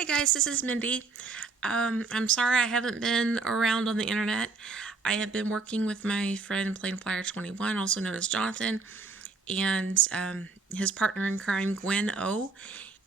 Hi guys, this is Mindy. I'm sorry I haven't been around on the internet. I have been working with my friend Plain Flyer 21, also known as Jonathan, and his partner in crime, Gwen O.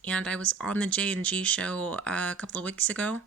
And I was on the J&G show a couple of weeks ago.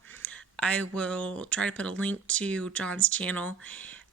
I will try to put a link to John's channel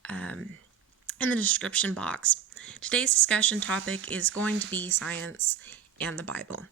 in the description box. Today's discussion topic is going to be science and the Bible.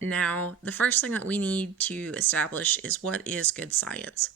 Now, the first thing that we need to establish is what is good science.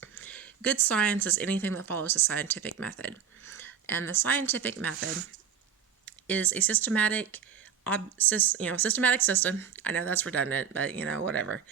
Good science is anything that follows a scientific method. And the scientific method is a systematic system. I know that's redundant, but whatever.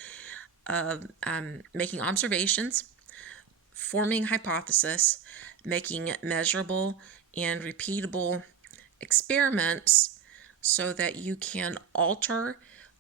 Of making observations, forming hypothesis, making measurable and repeatable experiments so that you can alter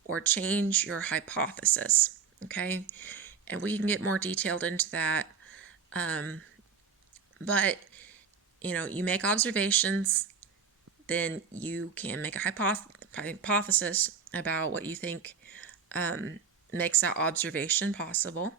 or change your hypothesis. Okay, and we can get more detailed into that. But you make observations, then you can make a hypothesis about what you think makes that observation possible.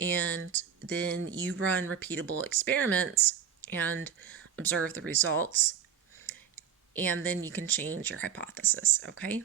And then you run repeatable experiments and observe the results. And then you can change your hypothesis, okay?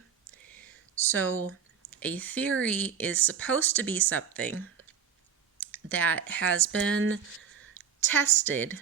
So a theory is supposed to be something that has been tested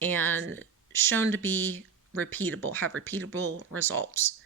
and shown to be repeatable, have repeatable results.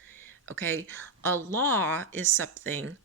Okay, a law is something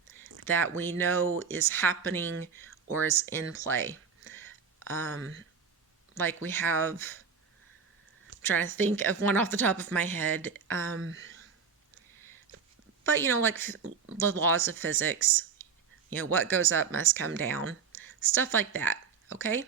that we know is happening or is in play. Like we have, I'm trying to think of one off the top of my head, but like the laws of physics, what goes up must come down, stuff like that. Okay,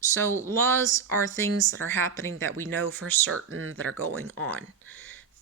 so laws are things that are happening that we know for certain that are going on.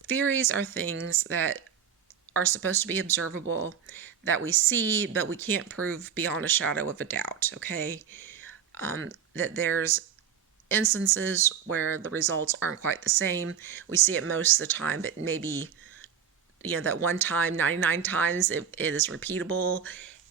Theories are things that are supposed to be observable, that we see, but we can't prove beyond a shadow of a doubt, okay? That there's instances where the results aren't quite the same. We see it most of the time, but maybe, that one time, 99 times, it is repeatable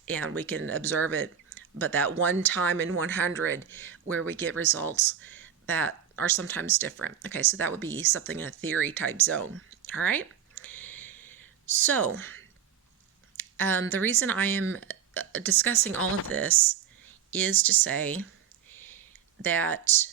and we can observe it. But that one time in 100 where we get results that are sometimes different. Okay, so that would be something in a theory type zone. All right. So, the reason I am discussing all of this is to say that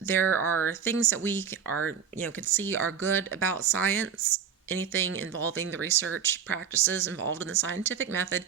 there are things that we can see are good about science. Anything involving the research practices involved in the scientific method,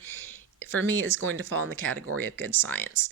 for me, is going to fall in the category of good science.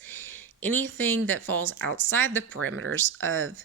Anything that falls outside the perimeters of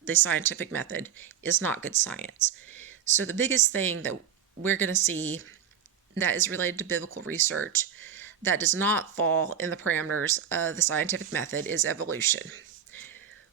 the scientific method is not good science. So the biggest thing that we're going to see that is related to biblical research that does not fall in the parameters of the scientific method is evolution.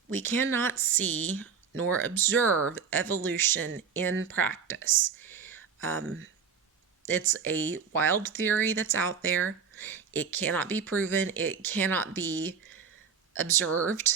We cannot see nor observe evolution in practice. It's a wild theory that's out there. It cannot be proven. It cannot be observed.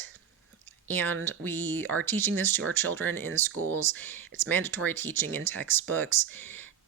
And we are teaching this to our children in schools. It's mandatory teaching in textbooks.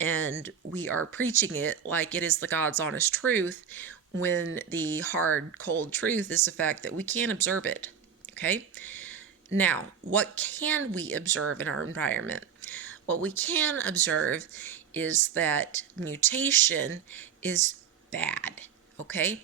And we are preaching it like it is the God's honest truth, when the hard, cold truth is the fact that we can't observe it. Okay? Now, what can we observe in our environment? What we can observe is that mutation is bad. Okay?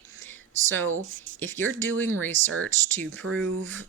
So, if you're doing research to prove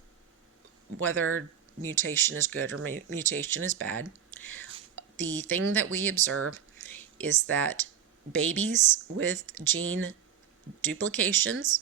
whether mutation is good or mutation is bad, the thing that we observe is that babies with gene duplications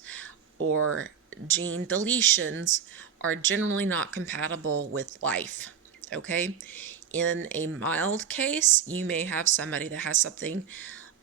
or gene deletions are generally not compatible with life. Okay? In a mild case, you may have somebody that has something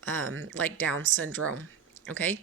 like Down syndrome. Okay?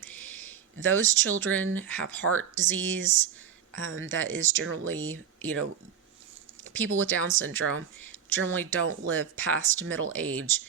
Those children have heart disease that is generally, people with Down syndrome generally don't live past middle age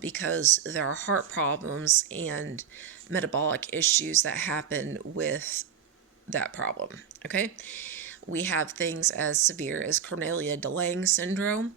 because there are heart problems and metabolic issues that happen with that problem. Okay? We have things as severe as Cornelia de Lange syndrome,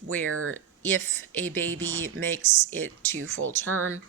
where if a baby makes it to full term,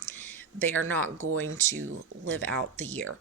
they are not going to live out the year.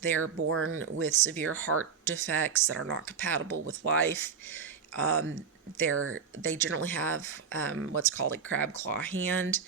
They're born with severe heart defects that are not compatible with life. They generally have what's called a crab claw hand,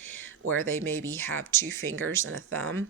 where they maybe have two fingers and a thumb.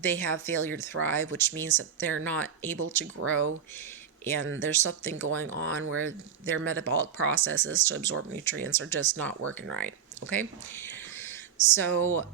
They have failure to thrive, which means that they're not able to grow, and there's something going on where their metabolic processes to absorb nutrients are just not working right. Okay, so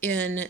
in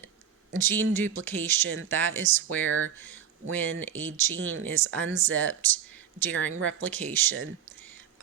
gene duplication, that is where when a gene is unzipped during replication,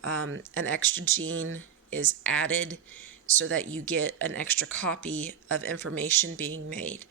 an extra gene is added so that you get an extra copy of information being made.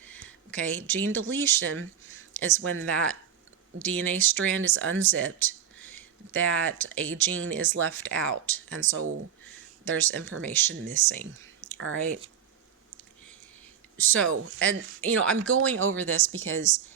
Okay, gene deletion is when that DNA strand is unzipped, that a gene is left out, and so there's information missing. All right. So, and I'm going over this because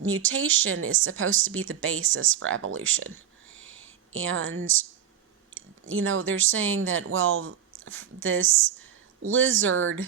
mutation is supposed to be the basis for evolution. And, they're saying that, well, this lizard,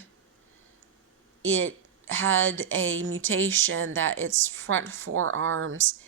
it had a mutation that its front forearms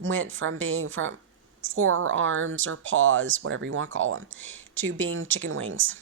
went from being front forearms or paws, whatever you want to call them, to being chicken wings.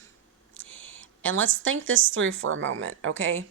And let's think this through for a moment, okay?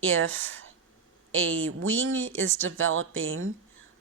If a wing is developing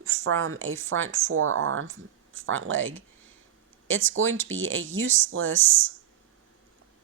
from a front forearm, front leg, it's going to be a useless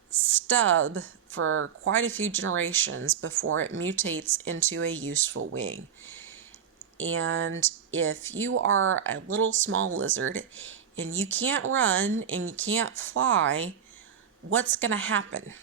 stub for quite a few generations before it mutates into a useful wing. And if you are a little small lizard and you can't run and you can't fly, what's going to happen?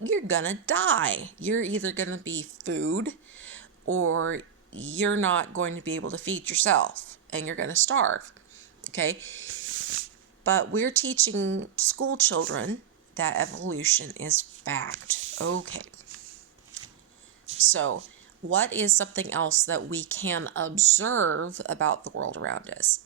You're going to die. You're either going to be food or you're not going to be able to feed yourself and you're going to starve. Okay? But we're teaching school children that evolution is fact. Okay. So, what is something else that we can observe about the world around us?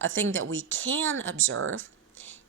A thing that we can observe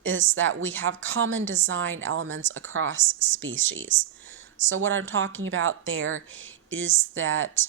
is that we have common design elements across species. So what I'm talking about there is that,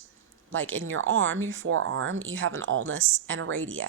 like in your arm, your forearm, you have an ulnus and a radii.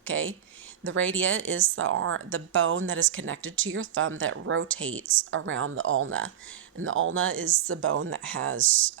Okay? The radii is the bone that is connected to your thumb that rotates around the ulna. And the ulna is the bone that has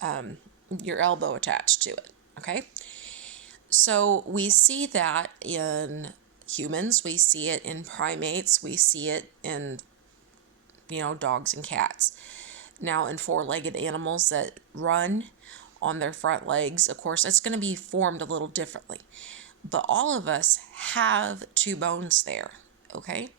your elbow attached to it. Okay? So we see that in humans, we see it in primates, we see it in, dogs and cats. Now, in four-legged animals that run on their front legs, of course, it's going to be formed a little differently. But all of us have two bones there, okay?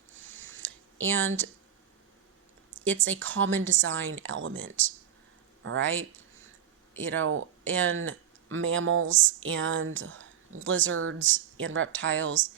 And it's a common design element, all right? In mammals and lizards and reptiles,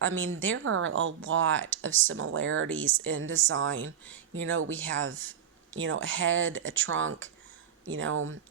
there are a lot of similarities in design. We have, a head, a trunk,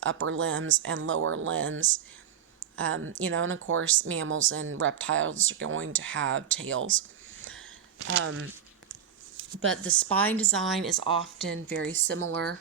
upper limbs and lower limbs. And of course, mammals and reptiles are going to have tails. But the spine design is often very similar.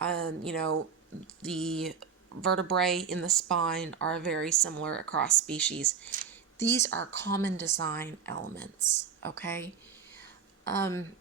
The vertebrae in the spine are very similar across species. These are common design elements, okay? And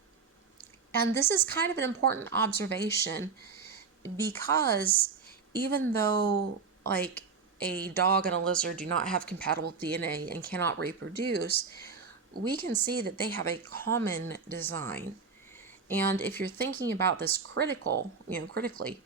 this is kind of an important observation because even though, like, a dog and a lizard do not have compatible DNA and cannot reproduce, we can see that they have a common design. And if you're thinking about this critically,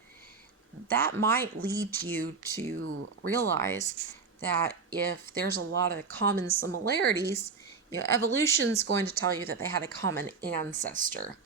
that might lead you to realize that if there's a lot of common similarities, evolution's going to tell you that they had a common ancestor.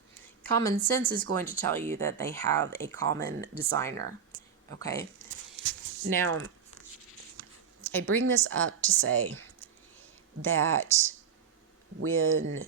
Common sense is going to tell you that they have a common designer. Okay? Now, I bring this up to say that when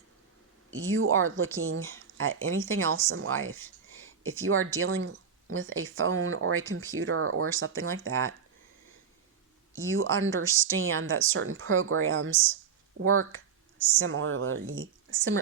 you are looking at anything else in life, if you are dealing with a phone or a computer or something like that, you understand that certain programs work similarly.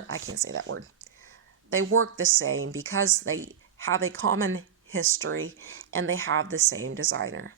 I can't say that word. they work the same because they have a common history and they have the same designer.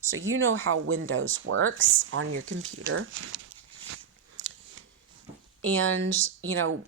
So you know how Windows works on your computer. And,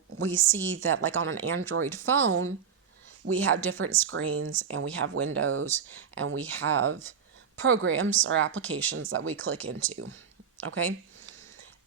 we see that like on an Android phone, we have different screens and we have windows and we have programs or applications that we click into. Okay?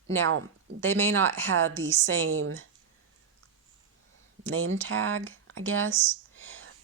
Now, they may not have the same name tag, I guess,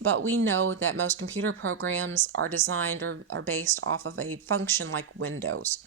but we know that most computer programs are designed or are based off of a function like Windows.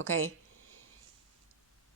Okay?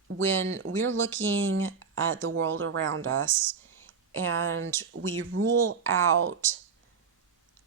When we're looking at the world around us and we rule out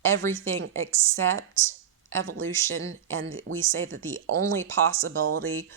everything except evolution, and we say that the only possibility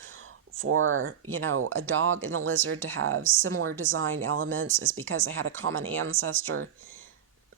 for a dog and a lizard to have similar design elements is because they had a common ancestor,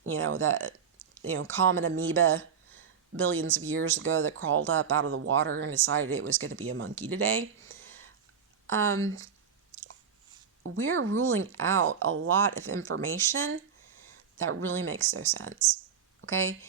that common amoeba billions of years ago that crawled up out of the water and decided it was going to be a monkey today. We're ruling out a lot of information that really makes no sense. Okay?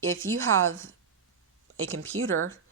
If you have a computer,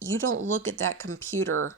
you don't look at that computer,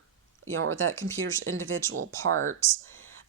or that computer's individual parts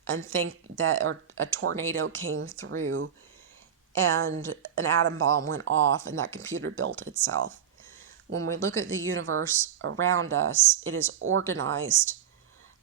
and think that a tornado came through and an atom bomb went off and that computer built itself. When we look at the universe around us, it is organized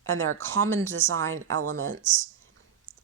and there are common design elements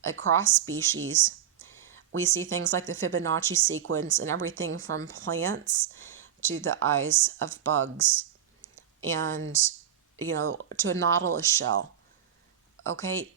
across species. We see things like the Fibonacci sequence and everything from plants to the eyes of bugs and, to a nautilus shell. Okay?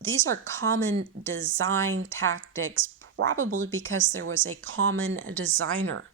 These are common design tactics, probably because there was a common designer.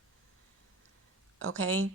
Okay?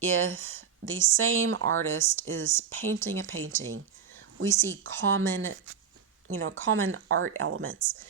If the same artist is painting a painting, we see common art elements.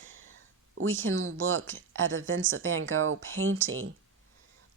We can look at a Vincent van Gogh painting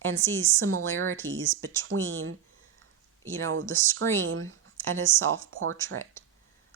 and see similarities between, the Scream and his self-portrait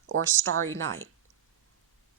or Starry Night.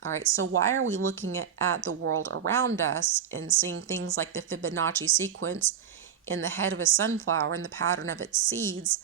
All right, so why are we looking at the world around us and seeing things like the Fibonacci sequence in the head of a sunflower and the pattern of its seeds,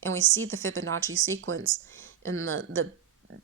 and we see the Fibonacci sequence in the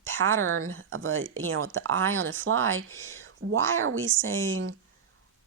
pattern of the eye on a fly? Why are we saying,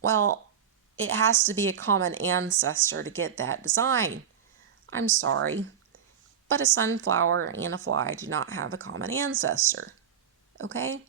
well, it has to be a common ancestor to get that design? I'm sorry, but a sunflower and a fly do not have a common ancestor. Okay?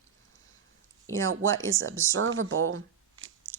What is observable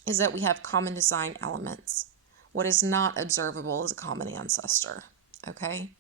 is that we have common design elements. What is not observable is a common ancestor. Okay?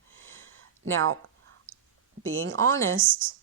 Now, being honest,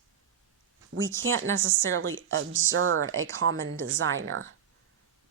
we can't necessarily observe a common designer.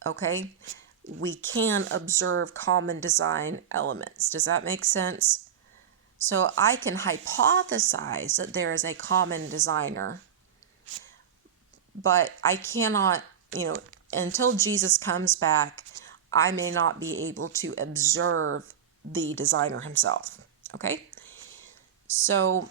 Okay? We can observe common design elements. Does that make sense? So I can hypothesize that there is a common designer, but I cannot, until Jesus comes back, I may not be able to observe the designer himself. Okay? So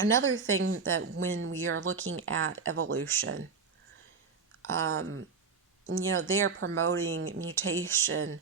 another thing that when we are looking at evolution, they're promoting mutation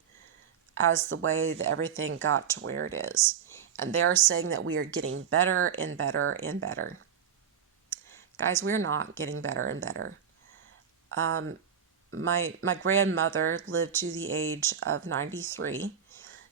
as the way that everything got to where it is. And they're saying that we are getting better and better and better. Guys, we're not getting better and better. My grandmother lived to the age of 93.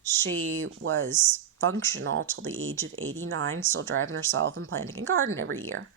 She was functional till the age of 89, still driving herself and planting a garden every year.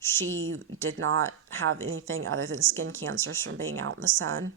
She did not have anything other than skin cancers from being out in the sun.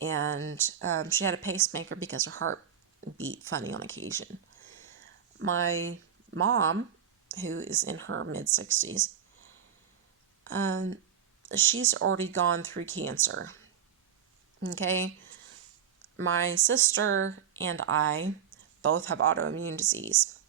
And she had a pacemaker because her heart beat funny on occasion. My mom, who is in her mid-60s, she's already gone through cancer. Okay? My sister and I both have autoimmune disease.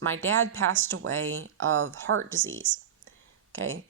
My dad passed away of heart disease. Okay?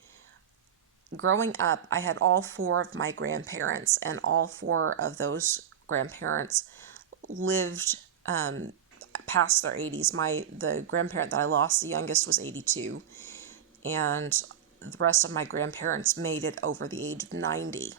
Growing up, I had all four of my grandparents, and all four of those grandparents lived past their 80s. The grandparent that I lost, the youngest, was 82, and the rest of my grandparents made it over the age of 90.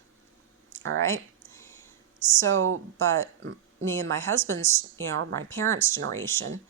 All right. So, but me and my husband's, or my parents' generation,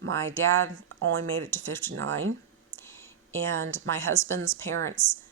my dad only made it to 59. And my husband's parents,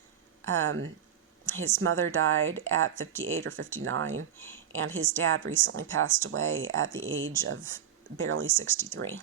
his mother died at 58 or 59. And his dad recently passed away at the age of barely 63.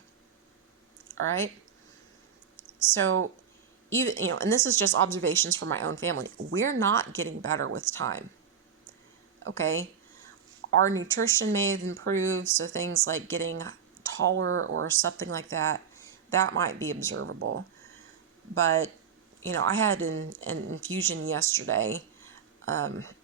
All right. So, even, and this is just observations from my own family. We're not getting better with time. Okay. Our nutrition may have improved, so things like getting taller or something like that might be observable. But, I had an infusion yesterday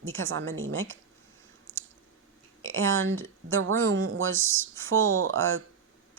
because I'm anemic. And the room was full of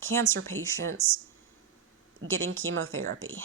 cancer patients getting chemotherapy.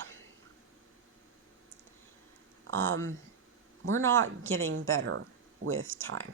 We're not getting better with time.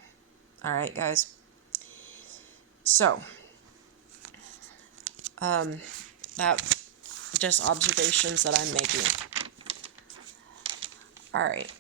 All right, guys. So, that just observations that I'm making. All right.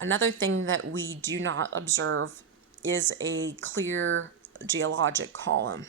Another thing that we do not observe is a clear geologic column.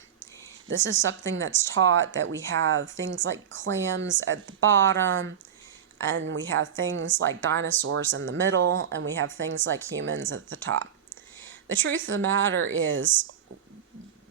This is something that's taught, that we have things like clams at the bottom, and we have things like dinosaurs in the middle, and we have things like humans at the top. The truth of the matter is,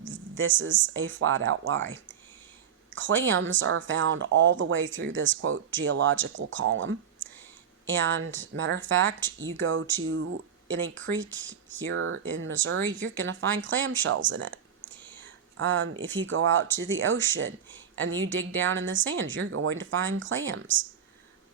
this is a flat out lie. Clams are found all the way through this, quote, geological column. And matter of fact, you go to any creek here in Missouri, you're going to find clamshells in it. If you go out to the ocean and you dig down in the sand, you're going to find clams.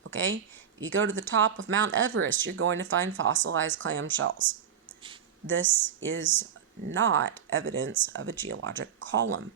Okay? You go to the top of Mount Everest, you're going to find fossilized clamshells. This is not evidence of a geologic column.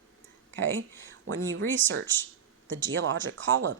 Okay? When you research the geologic column,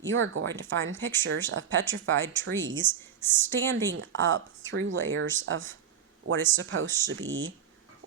you are going to find pictures of petrified trees standing up through layers of what is supposed to be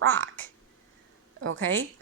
rock. Okay?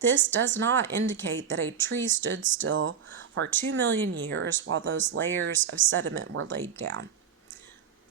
This does not indicate that a tree stood still for 2 million years while those layers of sediment were laid down.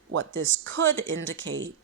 What this could indicate,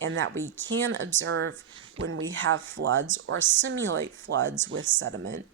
and that we can observe when we have floods or simulate floods with sediment,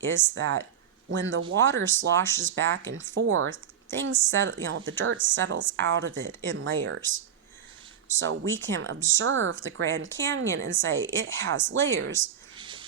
is that when the water sloshes back and forth, things settle, the dirt settles out of it in layers. So we can observe the Grand Canyon and say it has layers.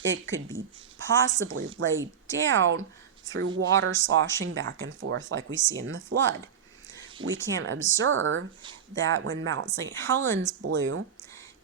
It could be possibly laid down through water sloshing back and forth like we see in the flood. We can observe that when Mount St. Helens blew,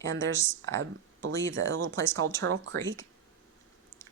and there's, I believe, a little place called Turtle Creek,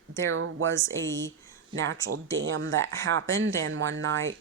there was a natural dam that happened, and one night,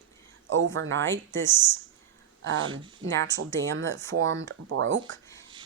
overnight, this natural dam that formed broke,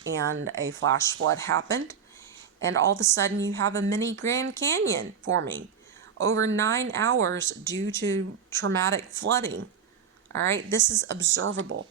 and a flash flood happened, and all of a sudden you have a mini Grand Canyon forming over 9 hours due to traumatic flooding. All right, this is observable.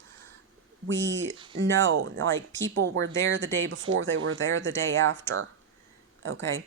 We know, like, people were there the day before, they were there the day after. Okay,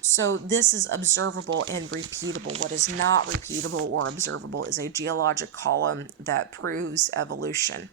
so this is observable and repeatable. What is not repeatable or observable is a geologic column that proves evolution.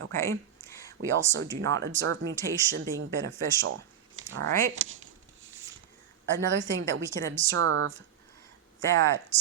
Okay, we also do not observe mutation being beneficial. All right. Another thing that we can observe that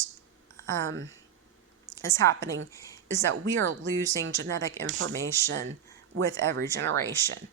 is happening is that we are losing genetic information with every generation.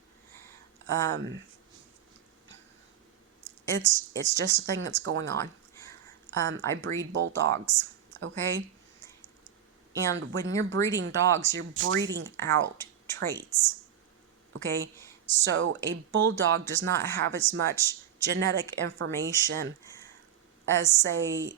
It's just a thing that's going on. I breed bulldogs, okay? And when you're breeding dogs, you're breeding out traits, okay? So a bulldog does not have as much genetic information as, say,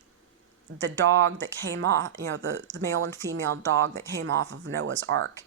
the dog that came off, the male and female dog that came off of Noah's Ark.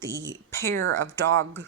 The pair of dogs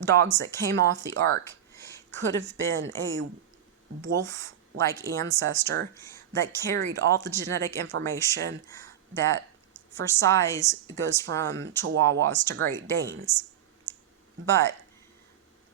that came off the Ark could have been a wolf-like ancestor that carried all the genetic information that, for size, goes from Chihuahuas to Great Danes. But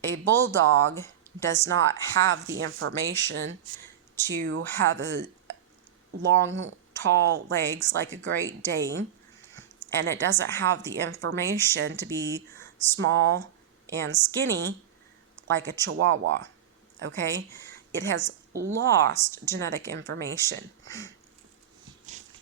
a bulldog does not have the information to have a long tall legs like a Great Dane, and it doesn't have the information to be small and skinny like a Chihuahua, okay? It has lost genetic information.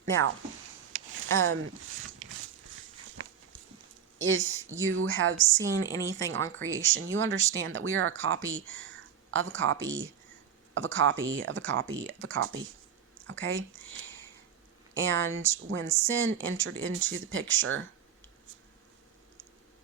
Now, if you have seen anything on creation, you understand that we are a copy of a copy of a copy of a copy of a copy, okay? And when sin entered into the picture,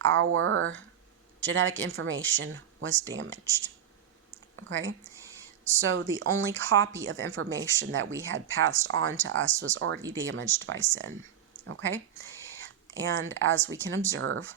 our genetic information was damaged, okay? So the only copy of information that we had passed on to us was already damaged by sin, okay? And as we can observe,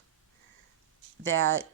that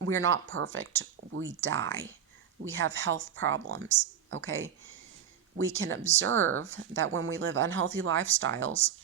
we're not perfect. We die. We have health problems, okay? We can observe that when we live unhealthy lifestyles,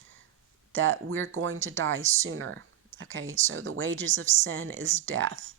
that we're going to die sooner, okay? So the wages of sin is death.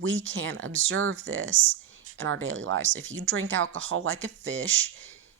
We can observe this in our daily lives. If you drink alcohol like a fish,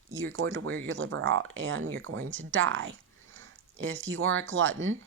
you're going to wear your liver out and you're going to die. If you are a glutton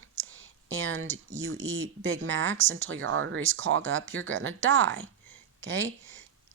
and you eat Big Macs until your arteries clog up, you're going to die, okay?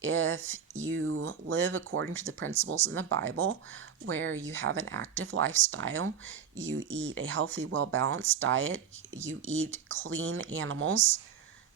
If you live according to the principles in the Bible, where you have an active lifestyle, you eat a healthy, well-balanced diet, you eat clean animals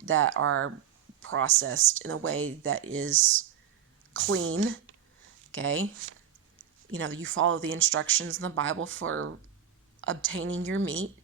that are processed in a way that is clean, okay? You know, you follow the instructions in the Bible for obtaining your meat,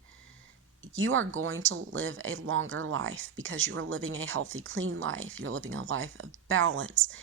you are going to live a longer life because you are living a healthy, clean life. You're living a life of balance.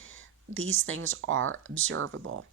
These things are observable.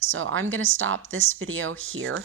So I'm going to stop this video here,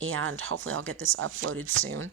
and hopefully I'll get this uploaded soon.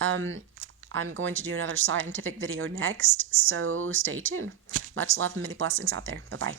I'm going to do another scientific video next, so stay tuned. Much love and many blessings out there. Bye-bye.